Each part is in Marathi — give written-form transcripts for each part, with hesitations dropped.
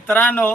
मित्रांनो,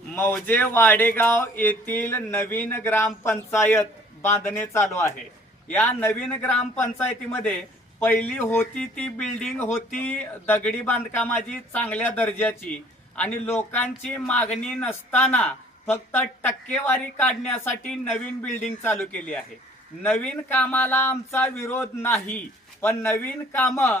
मौजे वाडेगाव येथील नवीन ग्रामपंचायत बांधणे चालू आहे। या नवीन ग्रामपंचायतीमध्ये पहिली होती ती बिल्डिंग होती दगडी बांधकामाची चांगल्या दर्जाची आणि लोकांची मागणी नसताना फक्त टक्केवारी काढण्यासाठी नवीन बिल्डिंग चालू केली आहे। नवीन कामाला आमचा विरोध नाही, पण नवीन कामं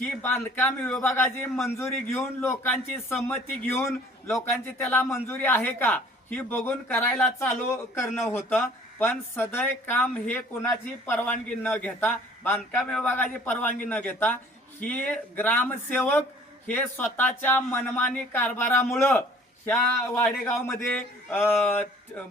ही बांधकाम विभागाची मंजुरी घेऊन लोकांची संमती घेऊन लोकांची त्याला मंजुरी आहे का ही बघून करायला चालू करणं होतं। पण सदैव काम हे कोणाची परवानगी न घेता, बांधकाम विभागाची परवानगी न घेता ही ग्रामसेवक हे स्वतःच्या मनमानी कारभारामुळं ह्या वाडेगावमध्ये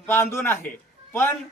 बांधून आहे। पण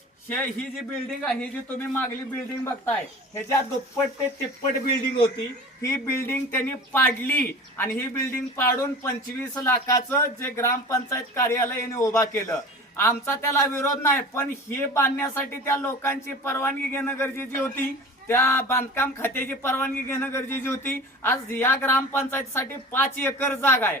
ही जी बिल्डिंग आहे, ही जी तुम्ही मागली बिल्डिंग बघताय, ह्याच्या दुप्पट ते तिप्पट बिल्डिंग होती। ही बिल्डिंग त्यांनी पाडली आणि ही बिल्डिंग पाडून 25 लाखाचं जे ग्रामपंचायत कार्यालय यांनी उभा केलं। आमचा त्याला विरोध नाही, पण हे बांधण्यासाठी त्या लोकांची परवानगी घेणं गरजेची होती, त्या बांधकाम खात्याची परवानगी घेणं गरजेची होती। आज या ग्रामपंचायतीसाठी 5 एकर जागा आहे।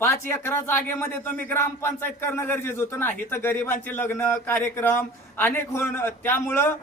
5 एकर जागेमध्ये तुम्ही ग्रामपंचायत करणं गरजेचं होतं ना। इथं गरिबांचे लग्न कार्यक्रम अनेक होणं, त्यामुळं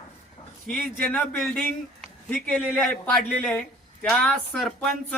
ही ज्यानं बिल्डिंग ही केलेली आहे, पाडलेली आहे, त्या सरपंच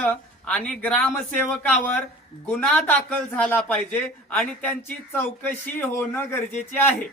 आणि ग्रामसेवकावर गुन्हा दाखल झाला पाहिजे आणि त्यांची चौकशी होणं गरजेचे आहे।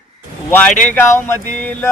वाडेगाव मधील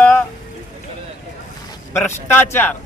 भ्रष्टाचार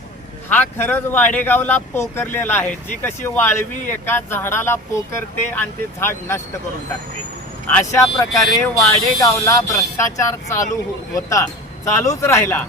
हा खरंच वाडेगावला पोकरलेला आहे। जी कशी वाळवी एका झाडाला पोकरते आणि ते झाड नष्ट करून टाकते, अशा प्रकारे वाडेगावला भ्रष्टाचार चालूच राहिला।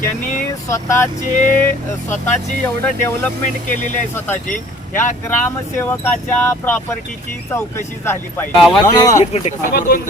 त्यांनी स्वतःची एवढं डेव्हलपमेंट केलेली आहे स्वतःची, ह्या ग्रामसेवकाच्या प्रॉपर्टीची चौकशी झाली पाहिजे।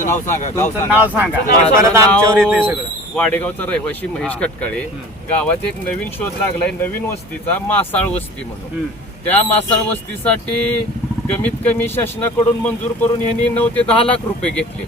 नाव सांगा, परत आमच्यावर येते सगळं। वाडेगावचा रहिवासी महेश कटकाळे, गावात एक नवीन शोध लागलाय नवीन वस्तीचा, मासाळ वस्ती म्हणून। त्या मासाळ वस्तीसाठी कमीत कमी शासनाकडून मंजूर करून यांनी 9 ते 10 लाख रुपये घेतले।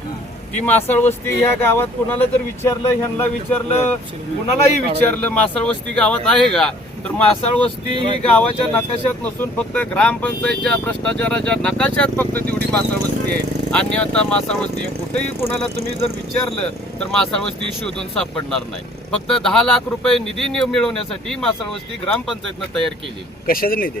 ती मासाळ वस्ती या गावात कुणाला जर विचारलं, ह्यांना विचारलं, कुणालाही विचारलं मासाळ वस्ती गावात आहे का, तर मासाळ वस्ती ही गावाच्या नकाशात नसून फक्त ग्रामपंचायतच्या भ्रष्टाचाराच्या नकाशात फक्त तेवढी मासाळ वस्ती आहे। आणि आता मासाळ वस्ती कुठेही कुणाला तुम्ही जर विचारलं तर मासाळ वस्ती शोधून सापडणार नाही। फक्त 10 लाख रुपये निधी मिळवण्यासाठी मासाळ वस्ती ग्रामपंचायतनं तयार केली। कशाचा निधी?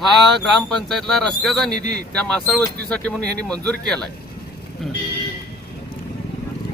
हा ग्रामपंचायतला रस्त्याचा निधी त्या मासाळ वस्तीसाठी म्हणून यांनी मंजूर केलाय।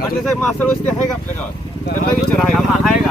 साहेब, मासाळ वस्ती आहे का आपल्या गावात? त्यांना विचार आहे का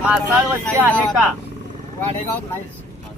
मासाळ वस्ती आहे का? वाडेगाव नाही।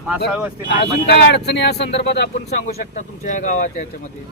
मासाळ वस्ती अजून काय अडचणी या संदर्भात आपण सांगू शकता तुमच्या गावात? याच्यामध्ये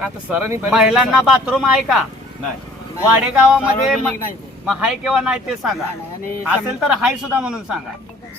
आता सरांनी महिलांना बाथरूम आहे का? नाही। वाडेगावामध्ये नाही। मग हाय किंवा नाही ते सांगा, आणि असेल तर हाय सुद्धा म्हणून सांगा।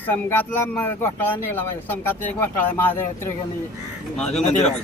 समगातला घोटाळा निघाला पाहिजे। समगात एक घोटाळा आहे, महादेव त्रिगणी महादेव मंदिरापाशी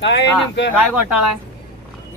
काय नेमकं काय घोटाळा आहे?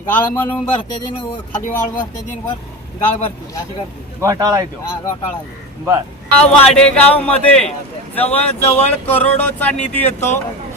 गाळ म्हणून भरते दिन, खाली वाळ भरते दिन, वर गाळ भरते, अशी करते। घोटाळा आहे तो। घोटाळा आहे। बर, वाडेगाव मध्ये जवळजवळ करोडोचा निधी येतो।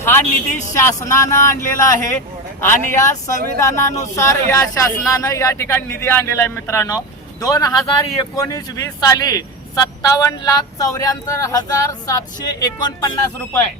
हा निधी शासनानं आणलेला आहे आणि या संविधानानुसार या शासनानं या ठिकाणी निधी आणलेला आहे। मित्रांनो, 2019-20 साली 57,74,749 रुपये,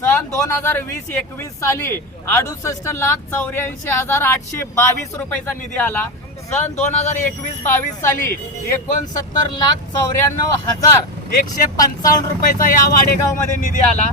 सन 2020-21 साली 68,84,822 रुपयाचा निधी आला। सन 2021-22 साली 69,94,155 रुपयाचा या वाडेगाव मध्ये निधी आला।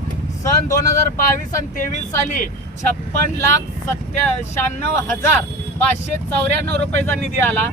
सन 2022 आणि 23 साली 56,96,594 रुपयाचा निधी आला।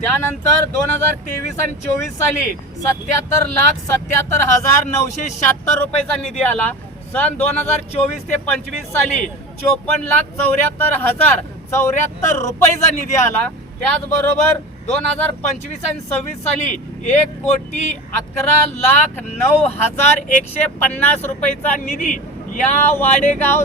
त्यानंतर 2023 आणि 24 साली 77,77,976 रुपयाचा निधी आला। सन 2024 ते 25 साली 54,74,074 रुपयाचा निधी आला। त्याचबरोबर 2025 आणि 26 साली 1,11,09,150 रुपयाचा निधी या वाडेगाव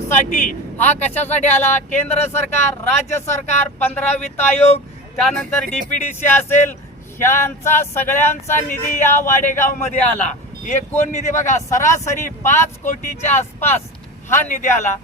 साठी हा कशासाठी आला? केंद्र सरकार, राज्य सरकार, 15 वित्त आयोग, त्यानंतर डीपीडीसी असेल, ह्यांचा सगळ्यांचा निधी या वाडेगाव मध्ये आला। एकूण निधी बघा, सरासरी 5 कोटीच्या आसपास हा निधी आला।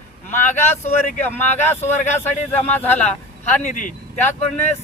मागासवर्गासाठी जमा झाला हा निधी। त्याचप्रमाणे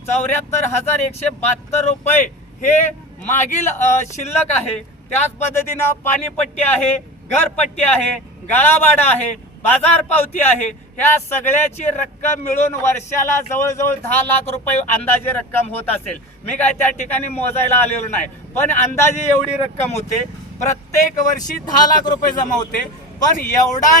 47,74,172 रुपये हे मागील शिल्लक आहे। त्याच पद्धतीनं पाणीपट्टी आहे, घरपट्टी आहे, गाळाभाडा आहे, बाजार पावती आहे, ह्या सगळ्याची रक्कम मिळून वर्षाला जवळजवळ 10 लाख रुपये अंदाजे रक्कम होत असेल. मी काय त्या ठिकाणी मोजायला आलेलो नाही, पण अंदाजे एवढी रक्कम होते. प्रत्येक वर्षी 10 लाख रुपये जमा होते. पण एवढा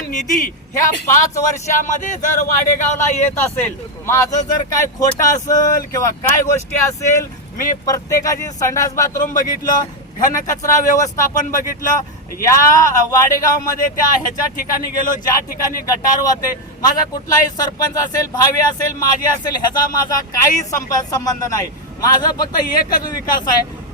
निधी ह्या 5 वर्षामध्ये जर वाडेगावला येत असेल, माझं जर काय खोटं असेल किंवा काय गोष्टी असेल, मी प्रत्येकाची संडास बाथरूम बघितलं, घनकचरा व्यवस्थापन बघितलं, या वाडेगावमध्ये त्या ह्याच्या ठिकाणी गेलो ज्या ठिकाणी गटार वाहते. माझा कुठलाही सरपंच असेल, भावी असेल, माझी असेल, ह्याचा माझा काही संबंध नाही. माझा फक्त एकच विकास आहे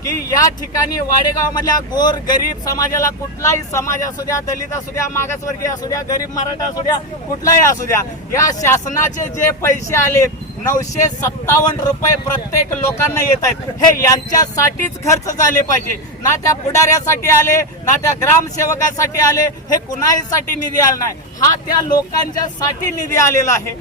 की या ठिकाणी वाडेगाव मधल्या गोर गरीब समाजाला, कुठलाही समाज असू द्या, दलित असू द्या, मागासवर्गीय असू द्या, गरीब मराठा असू द्या, कुठलाही असू द्या, या शासनाचे जे पैसे आलेत 957 रुपये प्रत्येक लोकांना येत आहेत, हे यांच्यासाठीच खर्च झाले पाहिजे. ना त्या पुढाऱ्यासाठी आले, ना त्या ग्रामसेवकासाठी आले, हे कुणाहीसाठी निधी आला नाही. हा त्या लोकांच्यासाठी निधी आलेला आहे,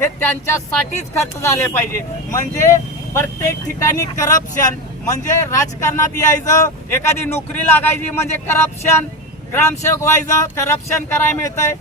हे त्यांच्यासाठीच खर्च झाले पाहिजे. म्हणजे प्रत्येक ठिकाणी करप्शन, म्हणजे राजकारणात यायचं, एखादी नोकरी लागायची म्हणजे करप्शन, ग्रामसेवक व्हायचं करप्शन करायला मिळतंय.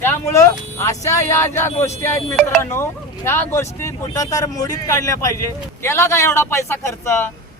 त्यामुळं अशा या ज्या गोष्टी आहेत मित्रांनो, ह्या गोष्टी कुठं तर मोडीत काढल्या पाहिजे. केला का एवढा पैसा खर्च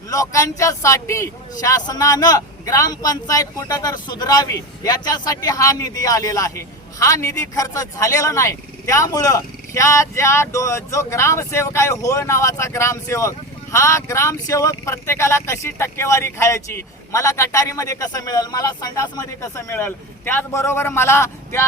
लोकांच्या साठी? शासनानं ग्रामपंचायत कुठं तर सुधारावी याच्यासाठी हा निधी आलेला आहे. हा निधी खर्च झालेला नाही. त्यामुळं ह्या ज्या जो ग्रामसेवक आहे, होळ नावाचा ग्रामसेवक, हा ग्रामसेवक प्रत्येकाला कशी टक्केवारी खायची, मला गटारीमध्ये कसं मिळेल, मला संडासमध्ये कसं मिळेल, त्याचबरोबर मला त्या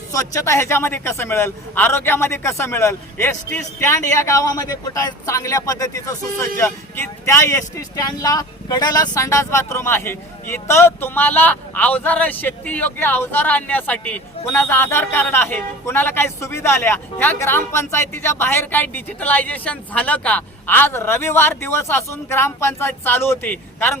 स्वच्छता ह्याच्यामध्ये कसं मिळेल, आरोग्यामध्ये कसं मिळेल, एसटी स्टँड या गावामध्ये कुठं चांगल्या पद्धतीचं सुसज्ज की त्या एसटी स्टँडला कडेला संडास बाथरूम आहे. इथं तुम्हाला अवजार, शेती योग्य अवजार आणण्यासाठी कुणाचं आधार कार्ड आहे, कुणाला काही सुविधा आल्या, ह्या ग्रामपंचायतीच्या बाहेर काही डिजिटलायझेशन झालं का? आज रविवार दिवस असून ग्रामपंचायत चालू होती, कारण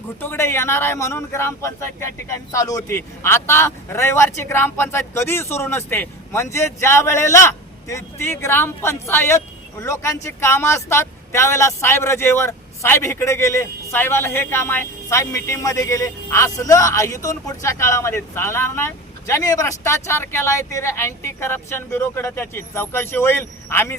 घुटुगडे येणार आहे म्हणून ग्रामपंचायत त्या ठिकाणी चालू होती. आता रविवारची ग्रामपंचायत कधीही सुरू नसते. म्हणजे ज्या वेळेला ती ग्रामपंचायत लोकांची कामं असतात त्यावेळेला साहेब रजेवर, साहेब इकडे गेले, साहेबाला हे काम आहे, साहेब मीटिंग मध्ये गेले, असलं इथून पुढच्या काळामध्ये चालणार नाही. ज्याने भ्रष्टाचार केलाय ते अँटी करप्शन ब्युरोकडे त्याची चौकशी होईल. आम्ही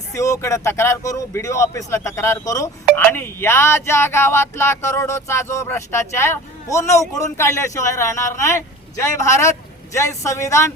सीओ कडे तक्रार करू, बीडीओ ऑफिसला तक्रार करू आणि या ज्या गावातला करोडोचा जो भ्रष्टाचार पूर्ण उकडून काढल्याशिवाय राहणार नाही. जय भारत, जय संविधान,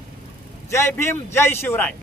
जय भीम, जय शिवराय.